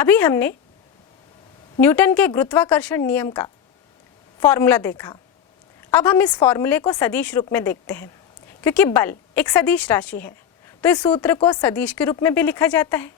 अभी हमने न्यूटन के गुरुत्वाकर्षण नियम का फॉर्मूला देखा। अब हम इस फॉर्मूले को सदिश रूप में देखते हैं। क्योंकि बल एक सदिश राशि है तो इस सूत्र को सदिश के रूप में भी लिखा जाता है।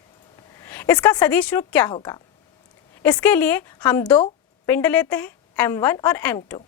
इसका सदिश रूप क्या होगा? इसके लिए हम दो पिंड लेते हैं m1 और m2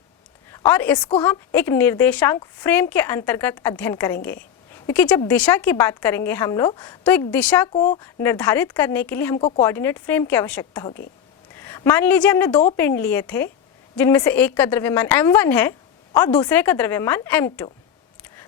और इसको हम एक निर्देशांक फ्रेम के अंतर्गत अध्ययन करेंगे। क्योंकि जब दिशा की बात करेंगे हम लोग तो एक दिशा को निर्धारित करने के लिए हमको कोऑर्डिनेट फ्रेम की आवश्यकता होगी। मान लीजिए हमने दो पिंड लिए थे जिनमें से एक का द्रव्यमान m1 है और दूसरे का द्रव्यमान m2।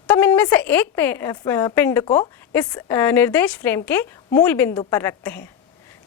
तो हम इनमें से एक पिंड को इस निर्देश फ्रेम के मूल बिंदु पर रखते हैं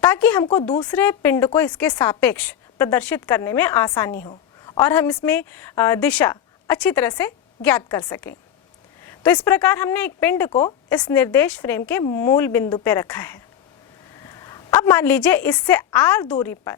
ताकि हमको दूसरे पिंड को इसके सापेक्ष प्रदर्शित करने में आसानी हो और हम इसमें दिशा अच्छी तरह से ज्ञात कर सकें। तो इस प्रकार हमने एक पिंड को इस निर्देश फ्रेम के मूल बिंदु पर रखा है। अब मान लीजिए इससे r दूरी पर,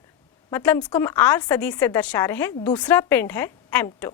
मतलब इसको हम r सदिश से दर्शा रहे हैं, दूसरा पिंड है m2।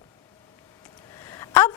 अब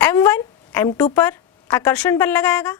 m1 m2 पर आकर्षण बल लगाएगा,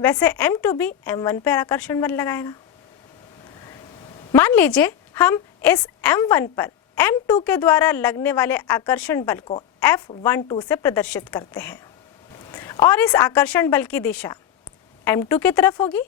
वैसे m2 भी m1 पर आकर्षण बल लगाएगा। मान लीजिए हम इस m1 पर m2 के द्वारा लगने वाले आकर्षण बल को F12 से प्रदर्शित करते हैं और इस आकर्षण बल की दिशा m2 की तरफ होगी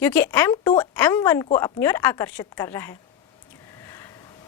क्योंकि m2 m1 को अपनी ओर आकर्षित कर रहा है।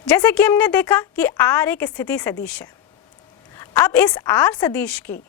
जैसे कि हमने देखा कि r एक स्थिति सदिश है। अब इस r सदिश की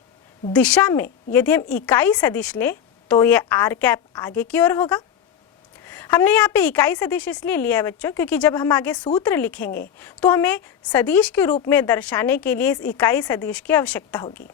दिशा में यदि हम इकाई सदिश लें तो ये r कैप आगे की ओर होगा। हमने यहाँ पे इकाई सदिश इसलिए लिया है बच्चों क्योंकि जब हम आगे सूत्र लिखेंगे तो हमें सदिश के रूप में दर्शाने के लिए इस इकाई सदिश की आवश्यकता होगी।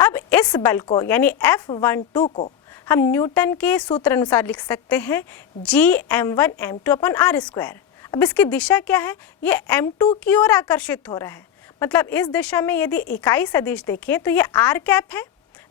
अब इस बल को यानी F12 को हम न्यूटन के सूत्र अनुसार लिख सकते हैं Gm1m2/r²। अब इसकी दिशा क्या है? ये m2 की ओर आकर्षित हो रहा है। मतलब इस दिशा में यदि इकाई सदिश देखें तो ये r कैप है,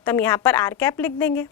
तो हम यहाँ पर r कैप लिख देंगे।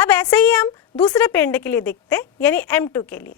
अब ऐसे ही हम दूसरे पिंड के लिए देखते हैं यानी m2 के लिए।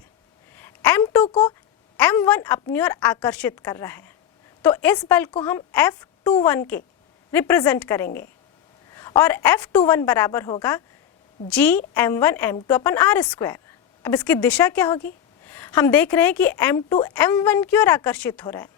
m2 को m1 अपनी ओर आकर्षित कर रहा है तो इस बल को हम F21 के रिप्रेजेंट करेंगे और F21 बराबर होगा Gm1m2/r²। अब इसकी दिशा क्या होगी? हम देख रहे हैं कि m2 m1 की ओर आकर्षित हो रहा है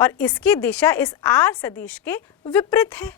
और इसकी दिशा इस r सदिश के विपरीत है।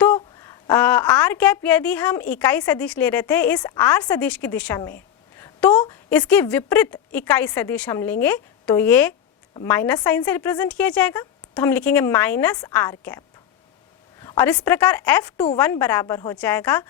तो r कैप यदि हम इकाई सदिश ले रहे थे इस r सदिश की दिशा में तो इसकी विपरीत इकाई सदिश हम लेंगे तो ये माइनस साइन से रिप्रेजेंट किया जाएगा। तो हम लिखेंगे -r कैप और इस प्रकार F21 बराबर हो जाएगा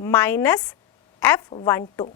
-F12।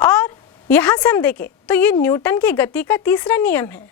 और यहाँ से हम देखें तो ये न्यूटन की गति का तीसरा नियम है।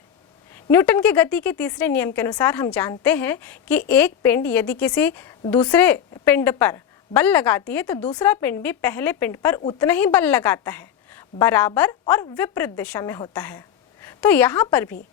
न्यूटन की गति के तीसरे नियम के अनुसार हम जानते हैं कि एक पिंड यदि किसी दूसरे पिंड पर बल लगाती है तो दूसरा पिंड भी पहले पिंड पर उतना ही बल लगाता है, बराबर और विपरीत दिशा में होता है। तो यहाँ पर भी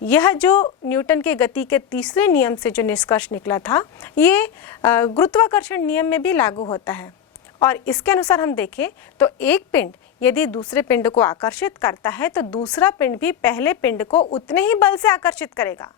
यह जो न्यूटन के गति के तीसरे नियम से जो निष्कर्ष निकला था ये गुरुत्वाकर्षण नियम में भी लागू होता है। और इसके अनुसार हम देखें तो एक पिंड यदि दूसरे पिंड को आकर्षित करता है तो दूसरा पिंड भी पहले पिंड को उतने ही बल से आकर्षित करेगा,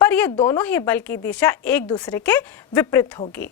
पर ये दोनों ही बल की दिशा एक दूसरे के विपरीत होगी।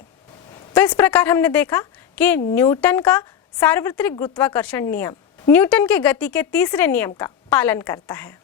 तो इस प्रकार हमने देखा कि न्यूटन का सार्वत्रिक गुरुत्वाकर्षण नियम न्यूटन के गति के तीसरे नियम का पालन करता है।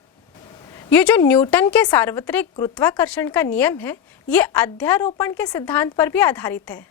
ये जो न्यूटन के सार्वत्रिक गुरुत्वाकर्षण का नियम है ये अध्यारोपण के सिद्धांत पर भी आधारित है।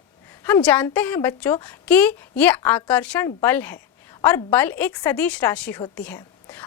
हम जानते हैं बच्चों कि ये आकर्षण बल है और बल एक सदिश राशि होती है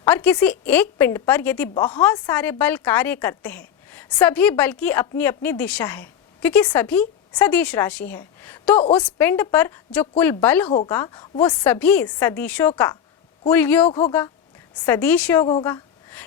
और किसी एक पिंड पर यदि बहुत सारे बल कार्य करते हैं, सभी बल की अपनी अपनी दिशा है क्योंकि सभी सदिश राशि हैं, तो उस पिंड पर जो कुल बल होगा वो सभी सदिशों का कुल योग होगा, सदिश योग होगा।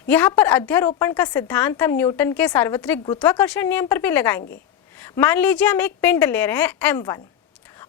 यहाँ पर अध्यारोपण का सिद्धांत हम न्यूटन के सार्वत्रिक गुरुत्वाकर्षण नियम पर भी लगाएंगे। मान लीजिए हम एक पिंड ले रहे हैं m1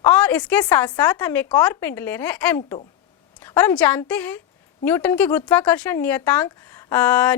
और इसके साथ साथ हम एक और पिंड ले रहे हैं m2 और हम जानते हैं न्यूटन के गुरुत्वाकर्षण नियतांक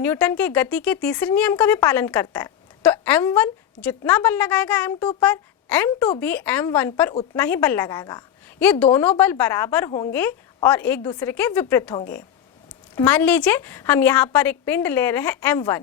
न्यूटन के गति के तीसरे नियम का भी पालन करता है। तो m1 जितना बल लगाएगा m2 पर, m2 भी m1 पर उतना ही बल लगाएगा। ये दोनों बल बराबर होंगे और एक दूसरे के विपरीत होंगे। मान लीजिए हम यहाँ पर एक पिंड ले रहे हैं m1।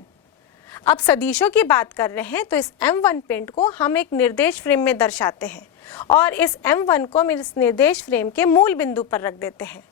अब सदिशों की बात कर रहे हैं तो इस m1 पिंड को हम एक निर्देश फ्रेम में दर्शाते हैं और इस m1 को हम इस निर्देश फ्रेम के मूल बिंदु पर रख देते हैं।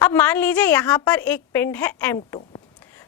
अब मान लीजिए यहाँ पर एक पिंड है m2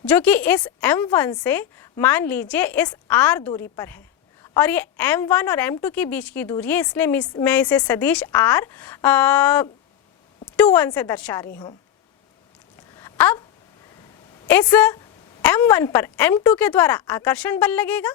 जो कि इस m1 से मान लीजिए इस r दूरी पर है, और ये m1 और m2 के बीच की दूरी है, इसलिए मैं इसे सदिश r21 से दर्शा रही हूँ। अब इस m1 पर m2 के द्वारा आकर्षण बल लगेगा,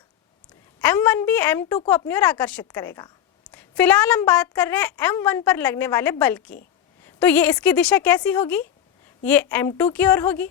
m1 भी m2 को अपनी ओर आकर्षित करेगा। फिलहाल हम बात कर रहे हैं m1 पर लगने वाले बल की, तो ये इसकी दिशा कैसी होगी, ये m2 की ओर होगी।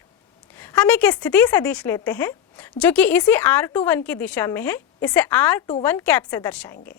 हम एक स्थिति सदिश लेते हैं जो कि इसी r21 की दिशा में है, इसे r21 कैप से दर्शाएंगे।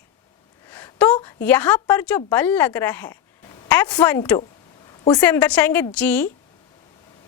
तो यहाँ पर जो बल लग रहा है F12 उसे हम दर्शाएंगे G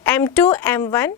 m2 m1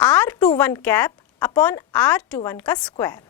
r21 cap upon r21 का स्क्वायर।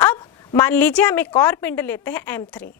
अब मान लीजिए हम एक और पिंड लेते हैं m3।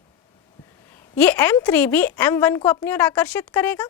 ये m3 भी m1 को अपनी ओर आकर्षित करेगा,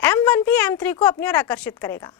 m1 भी m3 को अपनी ओर आकर्षित करेगा,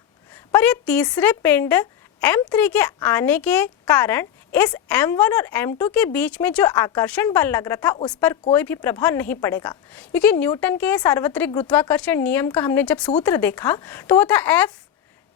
पर ये तीसरे पिंड m3 के आने के कारण इस m1 और m2 के बीच में जो आकर्षण बल लग रहा था उस पर कोई भी प्रभाव नहीं पड़ेगा, क्योंकि न्यूटन के सार्वत्रिक गुरुत्वाकर्षण नियम का हमने जब सूत्र देखा तो वो था F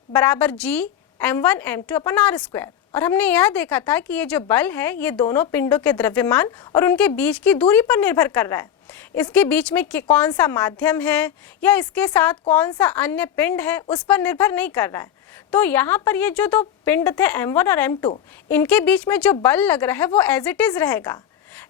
बराबर G m1 m2 अपन r स्क्वायर, और हमने यह देखा था कि ये जो बल है ये दोनों पिंडों के द्रव्यमान और उनके बीच की दूरी पर निर्भर कर रहा है। इसके बीच में कौन सा माध्यम है या इसके साथ कौन सा अन्य पिंड है उस पर निर्भर नहीं कर रहा है। तो यहाँ पर ये जो दो पिंड थे m1 और m2, इनके बीच में जो बल लग रहा है वो एज इट इज रहेगा।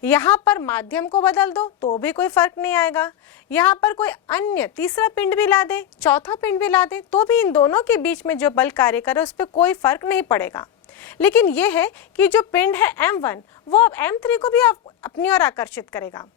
यहाँ पर माध्यम को बदल दो तो भी कोई फर्क नहीं आएगा, यहाँ पर कोई अन्य तीसरा पिंड भी ला दे, चौथा पिंड भी ला दे, तो भी इन दोनों के बीच में जो बल कार्य करे उस पर कोई फर्क नहीं पड़ेगा। लेकिन ये है कि जो पिंड है m1 वो अब m3 को भी अपनी ओर आकर्षित करेगा,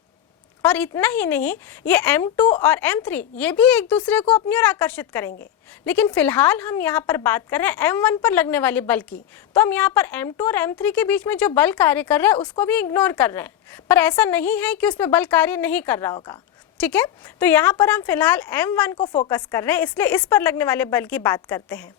और इतना ही नहीं ये m2 और m3 ये भी एक दूसरे को अपनी ओर आकर्षित करेंगे। लेकिन फिलहाल हम यहाँ पर बात कर रहे हैं m1 पर लगने वाले बल की, तो हम यहाँ पर m2 और m3 के बीच में जो बल कार्य कर रहा है उसको भी इग्नोर कर रहे हैं, पर ऐसा नहीं है कि उसमें बल कार्य नहीं कर रहा होगा। ठीक है, तो यहाँ पर हम फिलहाल m1 को फोकस कर रहे हैं, इसलिए इस पर लगने वाले बल की बात करते हैं।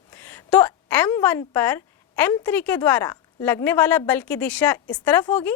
तो m1 पर m3 के द्वारा लगने वाला बल की दिशा इस तरफ होगी,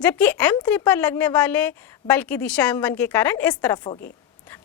जबकि m3 पर लगने वाले बल की दिशा m1 के कारण इस तरफ होगी।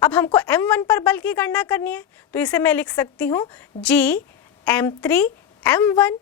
अब हमको m1 पर बल की गणना करनी है, तो इसे मैं लिख सकती हूँ G m3 m1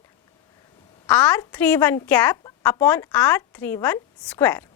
r31 cap upon r31 square,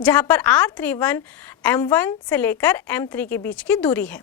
जहाँ पर r31 m1 से लेकर m3 के बीच की दूरी है।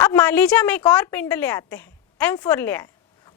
अब मान लीजिए हम एक और पिंड ले आते हैं, m4 ले आए,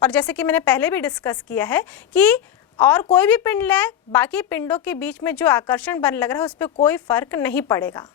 और जैसे कि मैंने पहले भी डिस्कस किया है कि और कोई भी पिंड ले, बाकी पिंडों के बीच में जो आकर्षण बल लग रहा है उस पर कोई फर्क नहीं पड़ेगा।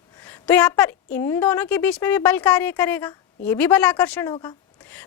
तो यहाँ पर इन दोनों के बीच में भी बल कार्य करेगा, ये भी बल आकर्षण होगा।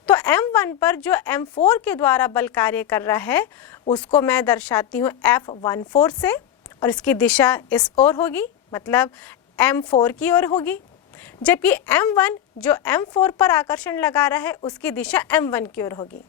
तो m1 पर जो m4 के द्वारा बल कार्य कर रहा है उसको मैं दर्शाती हूँ F14 से, और इसकी दिशा इस ओर होगी, मतलब m4 की ओर होगी, जबकि m1 जो m4 पर आकर्षण लगा रहा है उसकी दिशा m1 की ओर होगी।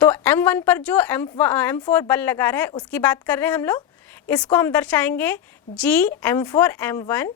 तो m1 पर जो m4 बल लगा रहा है उसकी बात कर रहे हैं हम लोग, इसको हम दर्शाएंगे G m4 m1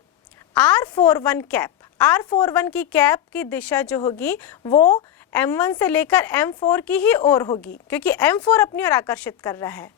r41 cap. r41 की कैप की दिशा जो होगी वो m1 से लेकर m4 की ही ओर होगी, क्योंकि m4 अपनी ओर आकर्षित कर रहा है,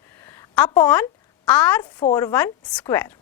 अपॉन r41 स्क्वायर।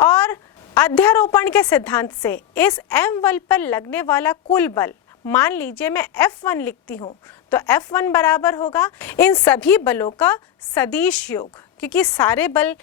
और अध्यारोपण के सिद्धांत से इस m बल पर लगने वाला कुल बल, मान लीजिए मैं F1 लिखती हूँ, तो F1 बराबर होगा इन सभी बलों का सदिश योग, क्योंकि सारे बल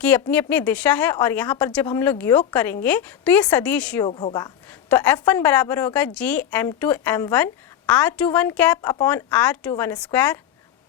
की अपनी अपनी दिशा है और यहाँ पर जब हम लोग योग करेंगे तो ये सदिश योग होगा। तो F1 बराबर होगा G m2 m1 r21 cap upon r21 square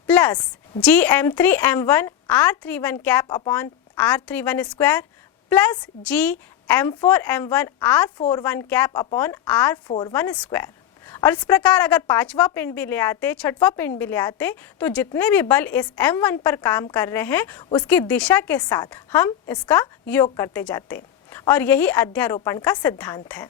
plus G m3 m1 r31 cap upon r31 square plus G m4 m1 r41 cap upon r41 square. और इस प्रकार अगर पांचवा पिंड भी ले आते, छठवां पिंड भी ले आते, तो जितने भी बल इस m1 पर काम कर रहे हैं उसकी दिशा के साथ हम इसका योग करते जाते, और यही अध्यारोपण का सिद्धांत है।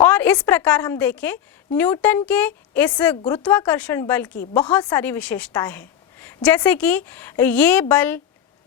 और इस प्रकार हम देखें न्यूटन के इस गुरुत्वाकर्षण बल की बहुत सारी विशेषताएं हैं, जैसे कि ये बल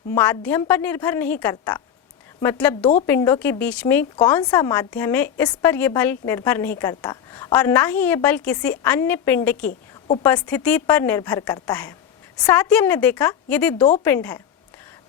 माध्यम पर निर्भर नहीं करता, मतलब दो पिंडों के बीच में कौन सा माध्यम है इस पर यह बल निर्भर नहीं करता, और ना ही ये बल किसी अन्य पिंड की उपस्थिति पर निर्भर करता है। साथ ही हमने देखा यदि दो पिंड हैं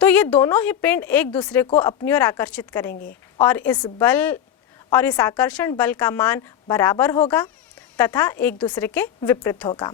तो ये दोनों ही पिंड एक दूसरे को अपनी ओर आकर्षित करेंगे, और इस बल और इस आकर्षण बल का मान बराबर होगा तथा एक दूसरे के विपरीत होगा।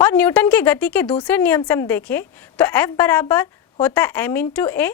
और न्यूटन की गति के दूसरे नियम से हम देखें तो F बराबर होता है m इंटू ए,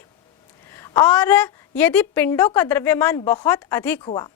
और यदि पिंडों का द्रव्यमान बहुत अधिक हुआ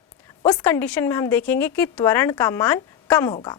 उस कंडीशन में हम देखेंगे कि त्वरण का मान कम होगा।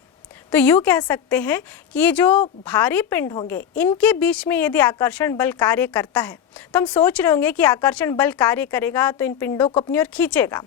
तो यूँ कह सकते हैं कि ये जो भारी पिंड होंगे इनके बीच में यदि आकर्षण बल कार्य करता है तो हम सोच रहे होंगे कि आकर्षण बल कार्य करेगा तो इन पिंडों को अपनी ओर खींचेगा।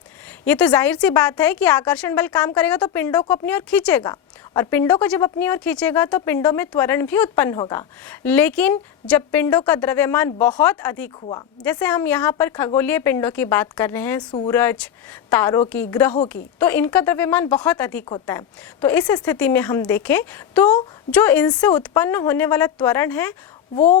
ये तो जाहिर सी बात है कि आकर्षण बल काम करेगा तो पिंडों को अपनी ओर खींचेगा, और पिंडों को जब अपनी ओर खींचेगा तो पिंडों में त्वरण भी उत्पन्न होगा। लेकिन जब पिंडों का द्रव्यमान बहुत अधिक हुआ, जैसे हम यहाँ पर खगोलीय पिंडों की बात कर रहे हैं, सूरज, तारों की, ग्रहों की, तो इनका द्रव्यमान बहुत अधिक होता है। तो इस स्थिति में हम देखें तो जो इनसे उत्पन्न होने वाला त्वरण है वो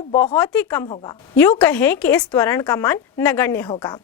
बहुत ही कम होगा। यूँ कहें कि इस त्वरण का मान नगण्य होगा।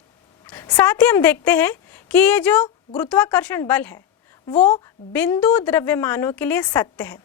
साथ ही हम देखते हैं कि ये जो गुरुत्वाकर्षण बल है वो बिंदु द्रव्यमानों के लिए सत्य है,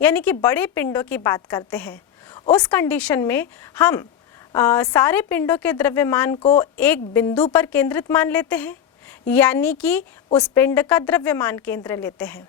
यानी कि बड़े पिंडों की बात करते हैं उस कंडीशन में हम सारे पिंडों के द्रव्यमान को एक बिंदु पर केंद्रित मान लेते हैं, यानी कि उस पिंड का द्रव्यमान केंद्र लेते हैं।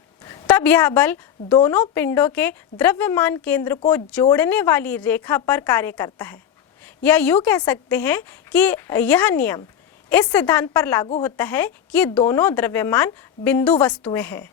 तब यह बल दोनों पिंडों के द्रव्यमान केंद्र को जोड़ने वाली रेखा पर कार्य करता है। या यूँ कह सकते हैं कि यह नियम इस सिद्धांत पर लागू होता है कि दोनों द्रव्यमान बिंदु वस्तुएं हैं,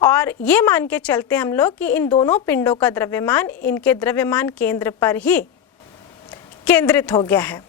और ये मान के चलते हम लोग कि इन दोनों पिंडों का द्रव्यमान इनके द्रव्यमान केंद्र पर ही केंद्रित हो गया है।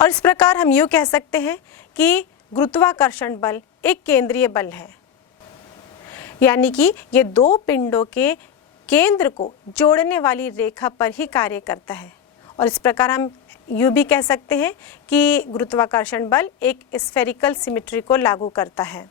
और इस प्रकार हम यूँ कह सकते हैं कि गुरुत्वाकर्षण बल एक केंद्रीय बल है, यानी कि ये दो पिंडों के केंद्र को जोड़ने वाली रेखा पर ही कार्य करता है। और इस प्रकार हम यूँ भी कह सकते हैं कि गुरुत्वाकर्षण बल एक स्फेरिकल सिमेट्री को लागू करता है।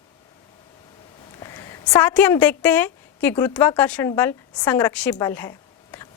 साथ ही हम देखते हैं कि गुरुत्वाकर्षण बल संरक्षी बल है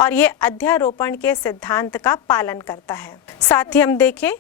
और ये अध्यारोपण के सिद्धांत का पालन करता है। साथ ही हम देखें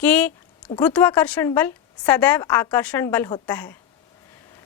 कि गुरुत्वाकर्षण बल सदैव आकर्षण बल होता है।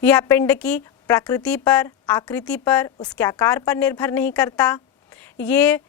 यह पिंड की प्रकृति पर, आकृति पर, उसके आकार पर निर्भर नहीं करता, ये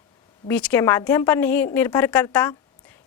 बीच के माध्यम पर नहीं निर्भर करता,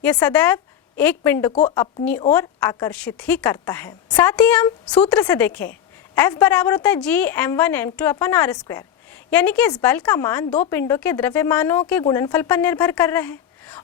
यह सदैव एक पिंड को अपनी ओर आकर्षित ही करता है। साथ ही हम सूत्र से देखें, F बराबर होता है G(m1m2) अपन r², यानी कि इस बल का मान दो पिंडों के द्रव्यमानों के गुणनफल पर निर्भर कर रहा है,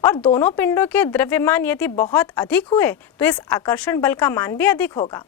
और दोनों पिंडों के द्रव्यमान यदि बहुत अधिक हुए तो इस आकर्षण बल का मान भी अधिक होगा।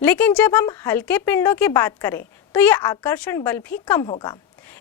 लेकिन जब हम हल्के पिंडों की बात करें तो यह आकर्षण बल भी कम होगा।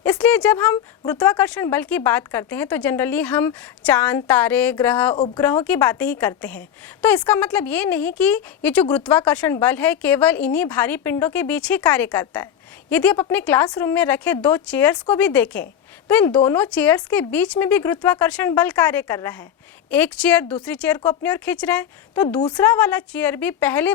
इसलिए जब हम गुरुत्वाकर्षण बल की बात करते हैं तो जनरली हम चांद, तारे, ग्रह, उपग्रहों की बातें ही करते हैं। तो इसका मतलब ये नहीं कि ये जो गुरुत्वाकर्षण बल है केवल इन्हीं भारी पिंडों के बीच ही कार्य करता है। यदि आप अपने क्लासरूम में रखे दो चेयर्स को भी देखें तो इन दोनों चेयर्स के बीच में भी गुरुत्वाकर्षण बल कार्य कर रहा है। एक चेयर दूसरी चेयर को अपनी ओर खींच रहा है तो दूसरा वाला चेयर भी पहले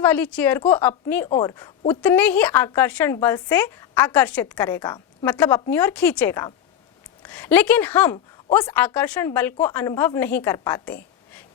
वाली चेयर को अपनी ओर उतने ही आकर्षण बल से आकर्षित करेगा, मतलब अपनी ओर खींचेगा। लेकिन हम उस आकर्षण बल को अनुभव नहीं कर पाते।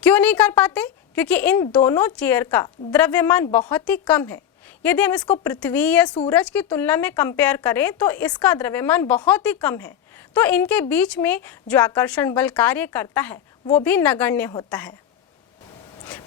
क्यों नहीं कर पाते? क्योंकि इन दोनों चेयर का द्रव्यमान बहुत ही कम है। यदि हम इसको पृथ्वी या सूरज की तुलना में कंपेयर करें तो इसका द्रव्यमान बहुत ही कम है, तो इनके बीच में जो आकर्षण बल कार्य करता है वो भी नगण्य होता है।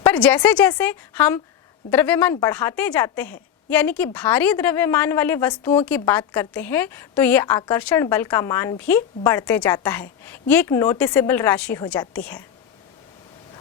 पर जैसे जैसे हम द्रव्यमान बढ़ाते जाते हैं, यानी कि भारी द्रव्यमान वाली वस्तुओं की बात करते हैं, तो ये आकर्षण बल का मान भी बढ़ते जाता है। ये एक नोटिसेबल राशि हो जाती है।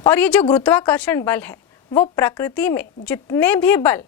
और ये जो गुरुत्वाकर्षण बल है वो प्रकृति में जितने भी बल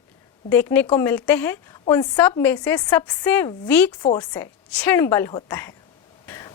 देखने को मिलते हैं उन सब में से सबसे वीक फोर्स है, क्षण बल होता है।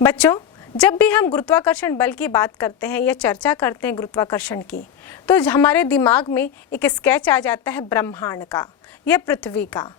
बच्चों, जब भी हम गुरुत्वाकर्षण बल की बात करते हैं या चर्चा करते हैं गुरुत्वाकर्षण की, तो हमारे दिमाग में एक स्केच आ जाता है ब्रह्मांड का या पृथ्वी का।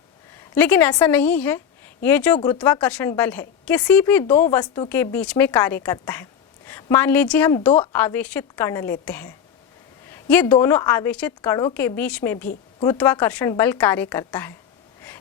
लेकिन ऐसा नहीं है। ये जो गुरुत्वाकर्षण बल है किसी भी दो वस्तु के बीच में कार्य करता है। मान लीजिए हम दो आवेशित कण लेते हैं, ये दोनों आवेशित कणों के बीच में भी गुरुत्वाकर्षण बल कार्य करता है।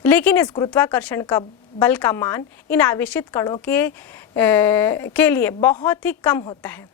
लेकिन इस गुरुत्वाकर्षण का बल का मान इन आवेशित कणों के लिए बहुत ही कम होता है।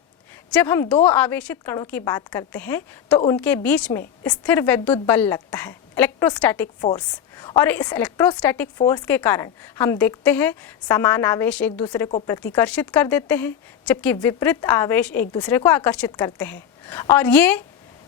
जब हम दो आवेशित कणों की बात करते हैं तो उनके बीच में स्थिर वैद्युत बल लगता है, इलेक्ट्रोस्टैटिक फोर्स। और इस इलेक्ट्रोस्टैटिक फोर्स के कारण हम देखते हैं समान आवेश एक दूसरे को प्रतिकर्षित कर देते हैं, जबकि विपरीत आवेश एक दूसरे को आकर्षित करते हैं। और ये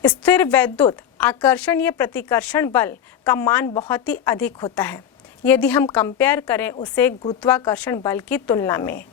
स्थिर वैद्युत आकर्षण या प्रतिकर्षण बल का मान बहुत ही अधिक होता है यदि हम कंपेयर करें उसे गुरुत्वाकर्षण बल की तुलना में।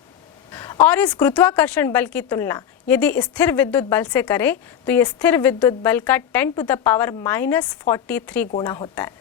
और इस गुरुत्वाकर्षण बल की तुलना यदि स्थिर विद्युत बल से करें तो ये स्थिर विद्युत बल का 10⁻⁻43 गुना होता है।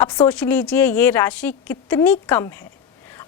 अब सोच लीजिए ये राशि कितनी कम है,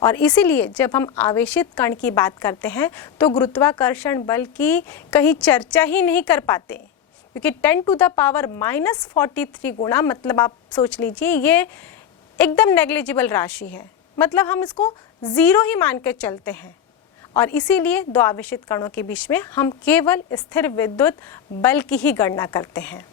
और इसीलिए जब हम आवेशित कण की बात करते हैं तो गुरुत्वाकर्षण बल की कहीं चर्चा ही नहीं कर पाते, क्योंकि 10⁻⁻43 गुना मतलब आप सोच लीजिए ये एकदम नेग्लिजिबल राशि है, मतलब हम इसको ज़ीरो ही मान के चलते हैं। और इसीलिए दो आवेशित कणों के बीच में हम केवल स्थिर विद्युत बल की ही गणना करते हैं।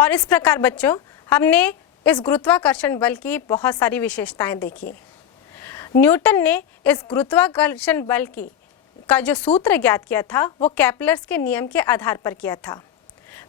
और इस प्रकार बच्चों हमने इस गुरुत्वाकर्षण बल की बहुत सारी विशेषताएं देखी। न्यूटन ने इस गुरुत्वाकर्षण बल का जो सूत्र ज्ञात किया था वो केपलर्स के नियम के आधार पर किया था।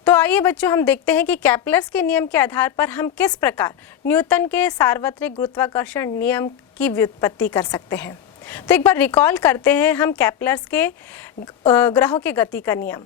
तो आइए बच्चों हम देखते हैं कि केपलर्स के नियम के आधार पर हम किस प्रकार न्यूटन के सार्वत्रिक गुरुत्वाकर्षण नियम की व्युत्पत्ति कर सकते हैं। तो एक बार रिकॉल करते हैं हम केपलर्स के ग्रहों के गति का नियम।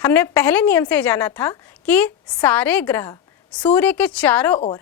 हमने पहले नियम से जाना था कि सारे ग्रह सूर्य के चारों ओर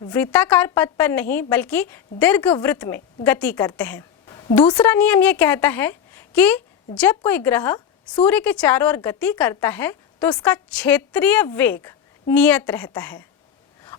वृत्ताकार पथ पर नहीं बल्कि दीर्घवृत्त में गति करते हैं। दूसरा नियम यह कहता है कि जब कोई ग्रह सूर्य के चारों ओर गति करता है तो उसका क्षेत्रीय वेग नियत रहता है।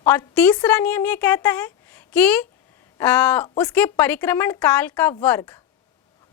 और तीसरा नियम यह कहता है कि उसके परिक्रमण काल का वर्ग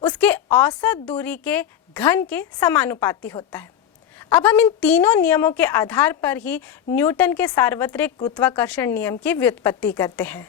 उसके औसत दूरी के घन के समानुपाती होता है। अब हम इन तीनों नियमों के आधार पर ही न्यूटन के सार्वत्रिक गुरुत्वाकर्षण नियम की व्युत्पत्ति करते हैं।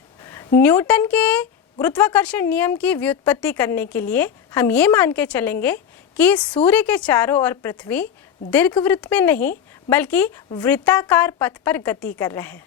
न्यूटन के गुरुत्वाकर्षण नियम की व्युत्पत्ति करने के लिए हम ये मान के चलेंगे कि सूर्य के चारों ओर पृथ्वी दीर्घवृत्त में नहीं बल्कि वृत्ताकार पथ पर गति कर रहे हैं।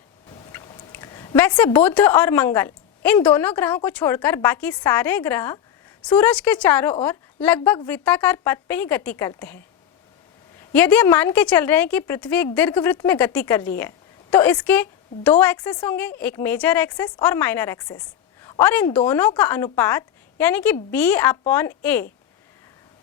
वैसे बुध और मंगल इन दोनों ग्रहों को छोड़कर बाकी सारे ग्रह सूरज के चारों ओर लगभग वृत्ताकार पथ पे ही गति करते हैं। यदि हम मान के चल रहे हैं कि पृथ्वी एक दीर्घवृत्त में गति कर रही है तो इसके दो एक्सिस होंगे, एक मेजर एक्सिस और माइनर एक्सिस, और इन दोनों का अनुपात यानी कि B/A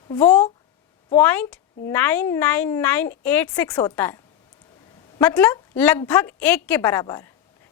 वो 0.99986 होता है, मतलब लगभग 1 के बराबर।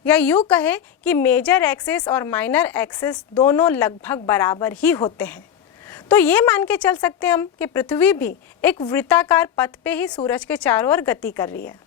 या यूँ कहें कि मेजर एक्सिस और माइनर एक्सिस दोनों लगभग बराबर ही होते हैं। तो ये मान के चल सकते हैं हम कि पृथ्वी भी एक वृत्ताकार पथ पे ही सूरज के चारों ओर गति कर रही है।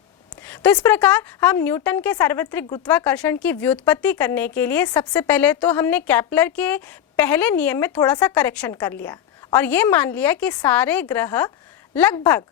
तो इस प्रकार हम न्यूटन के सार्वत्रिक गुरुत्वाकर्षण की व्युत्पत्ति करने के लिए सबसे पहले तो हमने केपलर के पहले नियम में थोड़ा सा करेक्शन कर लिया और ये मान लिया कि सारे ग्रह लगभग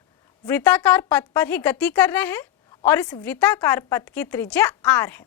वृत्ताकार पथ पर ही गति कर रहे हैं और इस वृत्ताकार पथ की त्रिज्या r है।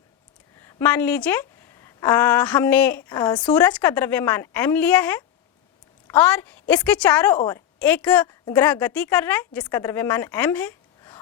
मान लीजिए हमने सूरज का द्रव्यमान m लिया है और इसके चारों ओर एक ग्रह गति कर रहा है जिसका द्रव्यमान m है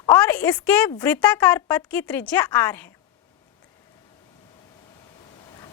और इसके वृत्ताकार पथ की त्रिज्या r है।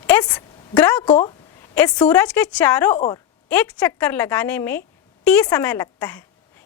इस ग्रह को इस सूरज के चारों ओर एक चक्कर लगाने में t समय लगता है,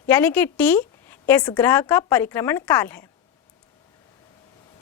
यानी कि t इस ग्रह का परिक्रमण काल है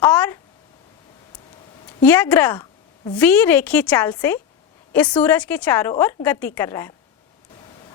और यह ग्रह v रेखीय चाल से इस सूरज के चारों ओर गति कर रहा है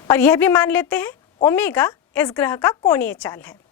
और यह भी मान लेते हैं ओमेगा इस ग्रह का कोणीय चाल है।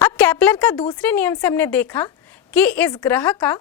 अब केपलर का दूसरे नियम से हमने देखा कि इस ग्रह का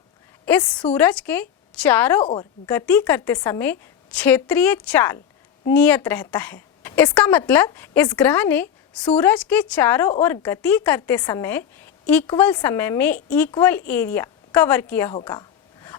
इस सूरज के चारों ओर गति करते समय क्षेत्रीय चाल नियत रहता है। इसका मतलब इस ग्रह ने सूरज के चारों ओर गति करते समय इक्वल समय में इक्वल एरिया कवर किया होगा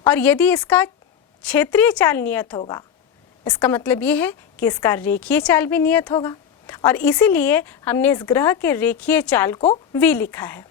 और यदि इसका क्षेत्रीय चाल नियत होगा इसका मतलब ये है कि इसका रेखीय चाल भी नियत होगा और इसीलिए हमने इस ग्रह के रेखीय चाल को v लिखा है।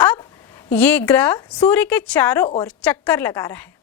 अब ये ग्रह सूर्य के चारों ओर चक्कर लगा रहा है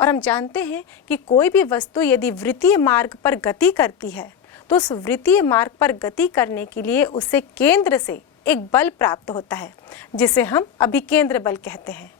और हम जानते हैं कि कोई भी वस्तु यदि वृत्तीय मार्ग पर गति करती है तो उस वृत्तीय मार्ग पर गति करने के लिए उसे केंद्र से एक बल प्राप्त होता है जिसे हम अभिकेंद्र बल कहते हैं।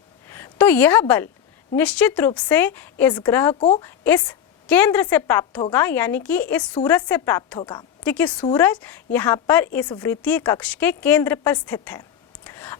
तो यह बल निश्चित रूप से इस ग्रह को इस केंद्र से प्राप्त होगा, यानी कि इस सूरज से प्राप्त होगा, क्योंकि सूरज यहाँ पर इस वृत्तीय कक्ष के केंद्र पर स्थित है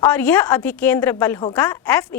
और यह अभिकेंद्र बल होगा F =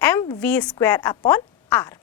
mv²/r।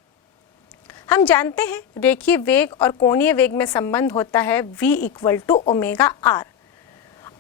हम जानते हैं रेखीय वेग और कोणीय वेग में संबंध होता है v = ω/r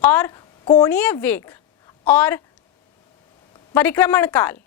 और कोणीय वेग और परिक्रमण काल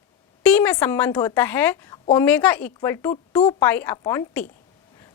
टी में संबंध होता है omega equal to 2 pi upon t.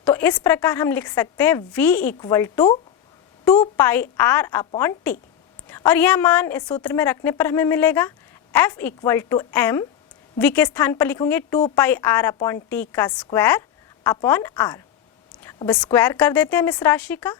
तो इस प्रकार हम लिख सकते हैं v equal to 2 pi r upon t, और यह मान इस सूत्र में रखने पर हमें मिलेगा f equal to m, v के स्थान पर लिखूंगे 2 पाई r अपॉन टी का स्क्वायर अपॉन r। अब स्क्वायर कर देते हैं हम इस राशि का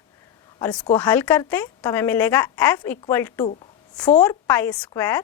और इसको हल करते हैं तो हमें मिलेगा f equal to 4 pi square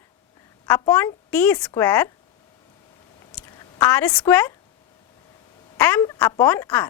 upon t square r square m upon r।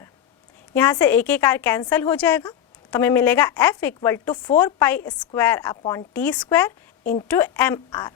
यहाँ से एक एक r कैंसिल हो जाएगा तो हमें मिलेगा f equal to 4 pi square upon t square into m r.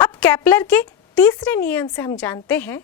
अब केपलर के तीसरे नियम से हम जानते हैं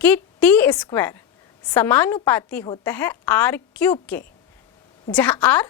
कि टी स्क्वायर समानुपाती होता है आर क्यूब के, जहाँ आर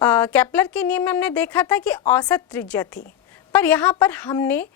केपलर के नियम में हमने देखा था कि औसत त्रिज्या थी, पर यहाँ पर हमने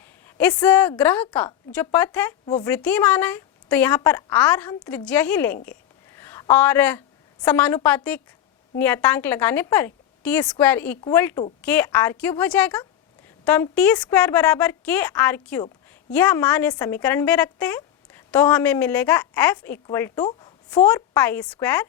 इस ग्रह का जो पथ है वो वृत्तीय माना है, तो यहाँ पर आर हम त्रिज्या ही लेंगे और समानुपातिक नियतांक लगाने पर टी स्क्वायर इक्वल टू के आर क्यूब हो जाएगा। तो हम टी स्क्वायर बराबर के आर क्यूब यह मान इस समीकरण में रखते हैं तो हमें मिलेगा f equal to 4 pi square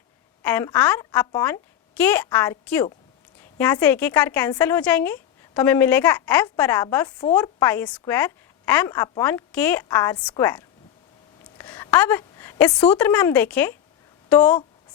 m r upon k r cube. यहाँ से एक एक आर कैंसिल हो जाएंगे तो हमें मिलेगा f बराबर 4 pi square m upon k r square. अब इस सूत्र में हम देखें तो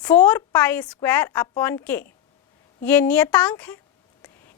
4 पाई स्क्वायर अपॉन के ये नियतांक है,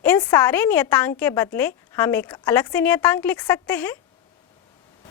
इन सारे नियतांक के बदले हम एक अलग से नियतांक लिख सकते हैं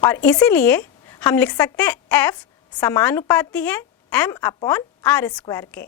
और इसीलिए हम लिख सकते हैं f समानुपाती है m अपॉन आर स्क्वायर के,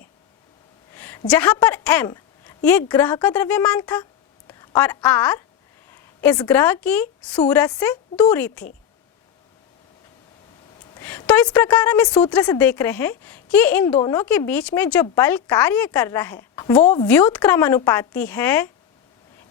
जहाँ पर m ये ग्रह का द्रव्यमान था और r इस ग्रह की सूरज से दूरी थी। तो इस प्रकार हम इस सूत्र से देख रहे हैं कि इन दोनों के बीच में जो बल कार्य कर रहा है वो व्युत्क्रमानुपाती है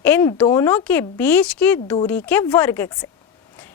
इन दोनों के बीच की दूरी के वर्ग से।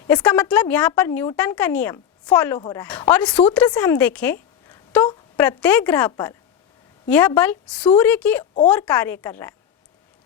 इसका मतलब यहाँ पर न्यूटन का नियम फॉलो हो रहा है। और इस सूत्र से हम देखें तो प्रत्येक ग्रह पर यह बल सूर्य की ओर कार्य कर रहा है,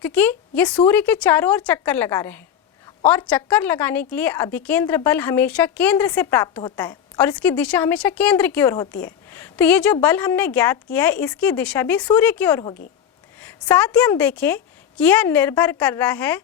क्योंकि ये सूर्य के चारों ओर चक्कर लगा रहे हैं और चक्कर लगाने के लिए अभिकेंद्र बल हमेशा केंद्र से प्राप्त होता है और इसकी दिशा हमेशा केंद्र की ओर होती है। तो ये जो बल हमने ज्ञात किया है इसकी दिशा भी सूर्य की ओर होगी। साथ ही हम देखें कि यह निर्भर कर रहा है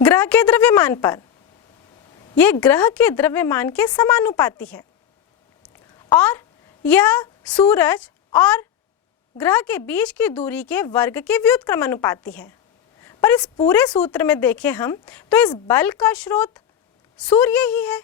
ग्रह के द्रव्यमान पर, यह ग्रह के द्रव्यमान के समानुपाती है और यह सूरज और ग्रह के बीच की दूरी के वर्ग के व्युत्क्रमानुपाती है। पर इस पूरे सूत्र में देखें हम तो इस बल का स्रोत सूर्य ही है,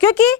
क्योंकि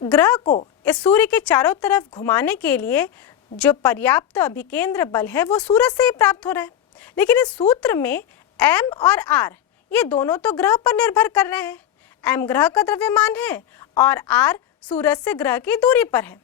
ग्रह को इस सूर्य के चारों तरफ घुमाने के लिए जो पर्याप्त अभिकेंद्र बल है वो सूरज से ही प्राप्त हो रहा है। लेकिन इस सूत्र में m और r ये दोनों तो ग्रह पर निर्भर कर रहे हैं। m ग्रह का द्रव्यमान है और r सूरज से ग्रह की दूरी पर है।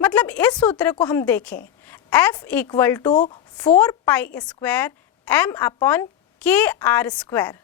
मतलब इस सूत्र को हम देखें f equal to 4 pi square m upon k r square,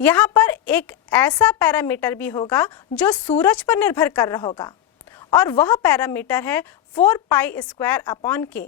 यहाँ पर एक ऐसा पैरामीटर भी होगा जो सूरज पर निर्भर कर रहा होगा और वह पैरामीटर है 4 पाई स्क्वायर अपॉन के,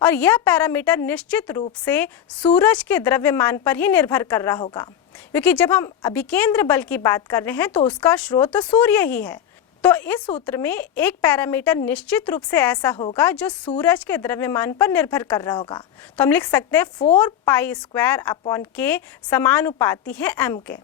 और यह पैरामीटर निश्चित रूप से सूरज के द्रव्यमान पर ही निर्भर कर रहा होगा, क्योंकि जब हम अभिकेंद्र बल की बात कर रहे हैं तो उसका स्रोत सूर्य ही है। तो इस सूत्र में एक पैरामीटर निश्चित रूप से ऐसा होगा जो सूरज के द्रव्यमान पर निर्भर कर रहा होगा। तो हम लिख सकते हैं 4 पाई स्क्वायर अपॉन के समानुपाती है m के।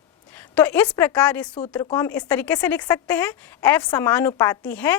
तो इस प्रकार इस सूत्र को हम इस तरीके से लिख सकते हैं f समानुपाती है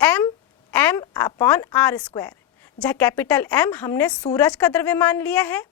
m अपॉन आर स्क्वायर, जहाँ कैपिटल M हमने सूरज का द्रव्यमान लिया है,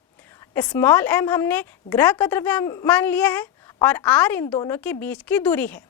स्मॉल m हमने ग्रह का द्रव्यमान लिया है और r इन दोनों के बीच की दूरी है।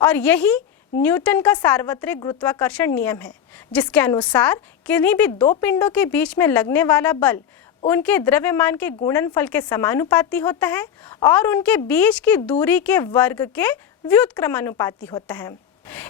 और यही न्यूटन का सार्वत्रिक गुरुत्वाकर्षण नियम है, जिसके अनुसार किन्हीं भी दो पिंडों के बीच में लगने वाला बल उनके द्रव्यमान के गुणनफल के समानुपाती होता है और उनके बीच की दूरी के वर्ग के व्युत्क्रमानुपाती होता है।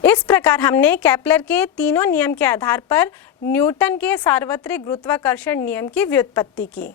इस प्रकार हमने केपलर के तीनों नियम के आधार पर न्यूटन के सार्वत्रिक गुरुत्वाकर्षण नियम की व्युत्पत्ति की।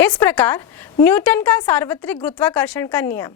इस प्रकार न्यूटन का सार्वत्रिक गुरुत्वाकर्षण का नियम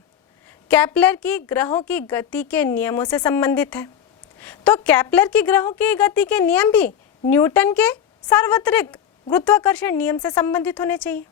केपलर की ग्रहों की गति के नियमों से संबंधित है। तो केपलर की ग्रहों की गति के नियम भी न्यूटन के सार्वत्रिक गुरुत्वाकर्षण नियम से संबंधित होने चाहिए।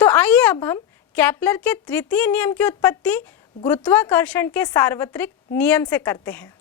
तो आइए अब हम केपलर के तृतीय नियम की उत्पत्ति गुरुत्वाकर्षण के सार्वत्रिक नियम से करते हैं।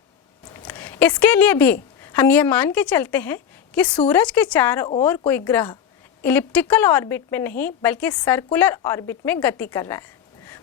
इसके लिए भी हम यह मान के चलते हैं कि सूरज के चारों ओर कोई ग्रह इलिप्टिकल ऑर्बिट में नहीं बल्कि सर्कुलर ऑर्बिट में गति कर रहा है।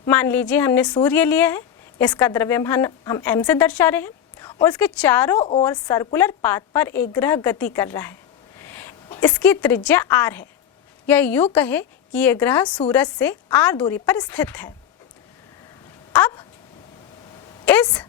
मान लीजिए हमने सूर्य लिया है, इसका द्रव्यमान हम m से दर्शा रहे हैं और इसके चारों ओर सर्कुलर पाथ पर एक ग्रह गति कर रहा है। इसकी त्रिज्या r है, या यूँ कहे कि यह ग्रह सूरज से r दूरी पर स्थित है। अब इस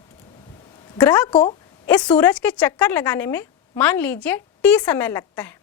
ग्रह को इस सूरज के चक्कर लगाने में मान लीजिए t समय लगता है,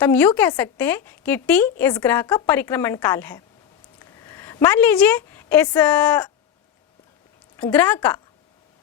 तो हम यूँ कह सकते हैं कि t इस ग्रह का परिक्रमण काल है। मान लीजिए इस ग्रह का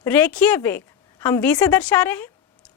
रेखीय वेग हम v से दर्शा रहे हैं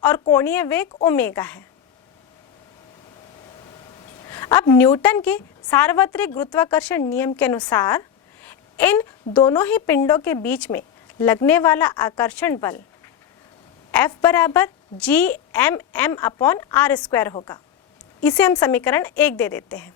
और कोणीय वेग ओमेगा है। अब न्यूटन के सार्वत्रिक गुरुत्वाकर्षण नियम के अनुसार इन दोनों ही पिंडों के बीच में लगने वाला आकर्षण बल F बराबर Gm_m/r² होगा। इसे हम समीकरण 1 दे देते हैं।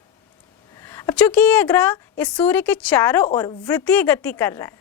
अब चूंकि यह ग्रह इस सूर्य के चारों ओर वृत्तीय गति कर रहा है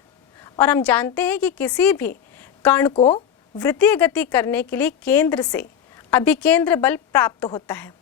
और हम जानते हैं कि किसी भी कण को वृत्तीय गति करने के लिए केंद्र से अभिकेंद्र बल प्राप्त होता है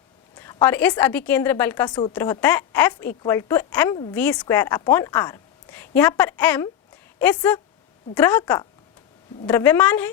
और इस अभिकेंद्र बल का सूत्र होता है F = mv²/r। यहाँ पर m इस ग्रह का द्रव्यमान है,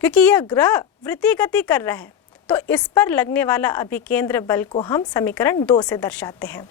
क्योंकि यह ग्रह वृत्तीय गति कर रहा है तो इस पर लगने वाला अभिकेंद्र बल को हम समीकरण 2 से दर्शाते हैं।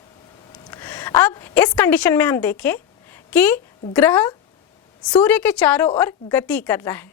अब इस कंडीशन में हम देखें कि ग्रह सूर्य के चारों ओर गति कर रहा है,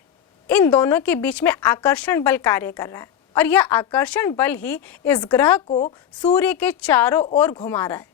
इन दोनों के बीच में आकर्षण बल कार्य कर रहा है और यह आकर्षण बल ही इस ग्रह को सूर्य के चारों ओर घुमा रहा है,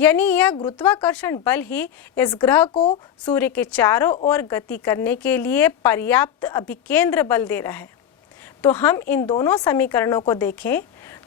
यानी यह गुरुत्वाकर्षण बल ही इस ग्रह को सूर्य के चारों ओर गति करने के लिए पर्याप्त अभिकेंद्र बल दे रहा है। तो हम इन दोनों समीकरणों को देखें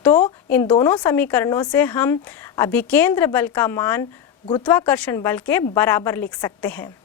तो इन दोनों समीकरणों से हम अभिकेंद्र बल का मान गुरुत्वाकर्षण बल के बराबर लिख सकते हैं।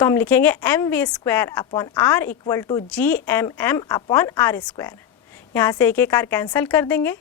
तो हम लिखेंगे mv²/r = Gmm/r²। यहाँ से एक r कैंसिल कर देंगे,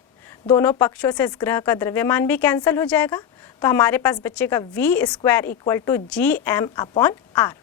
दोनों पक्षों से इस ग्रह का द्रव्यमान भी कैंसिल हो जाएगा, तो हमारे पास बचेगा v² = Gm/r।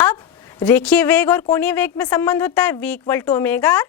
अब रेखीय वेग और कोणीय वेग में संबंध होता है v = ओमेगा r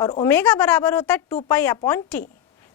और ओमेगा बराबर होता है 2π/t।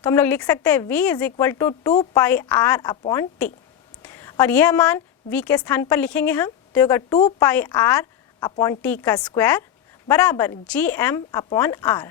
तो हम लोग लिख सकते हैं v = 2πr/t और यह मान v के स्थान पर लिखेंगे हम, तो होगा 2πr/t का स्क्वायर बराबर Gm/r।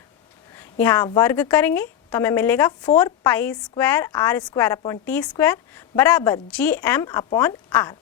यहाँ वर्ग करेंगे तो हमें मिलेगा 4π² बराबर Gm/r।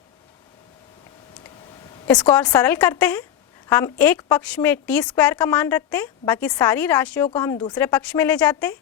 इसको और सरल करते हैं, हम एक पक्ष में t² का मान रखते हैं, बाकी सारी राशियों को हम दूसरे पक्ष में ले जाते हैं।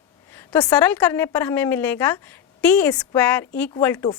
तो सरल करने पर हमें मिलेगा t² =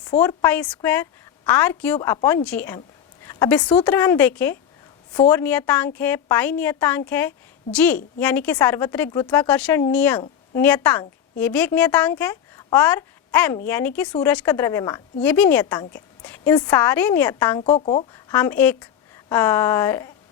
4π² r³ अब इस सूत्र में हम देखें 4 नियतांक है, पाई नियतांक है, g यानी कि सार्वत्रिक गुरुत्वाकर्षण नियतांक ये भी एक नियतांक है और m यानी कि सूरज का द्रव्यमान ये भी नियतांक है। इन सारे नियतांकों को हम एक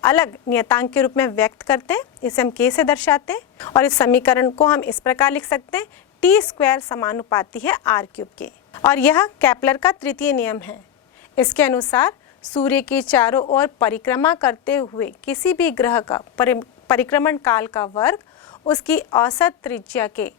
अलग नियतांक के रूप में व्यक्त करते हैं, इसे हम k से दर्शाते हैं और इस समीकरण को हम इस प्रकार लिख सकते हैं t² समानुपाती है r³ के। और यह केपलर का तृतीय नियम है। इसके अनुसार सूर्य के चारों ओर परिक्रमा करते हुए किसी भी ग्रह का परिक्रमण काल का वर्ग उसकी औसत त्रिज्या के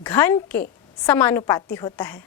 घन के समानुपाती होता है।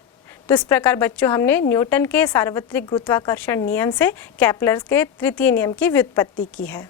तो इस प्रकार बच्चों हमने न्यूटन के सार्वत्रिक गुरुत्वाकर्षण नियम से केपलर के तृतीय नियम की व्युत्पत्ति की है।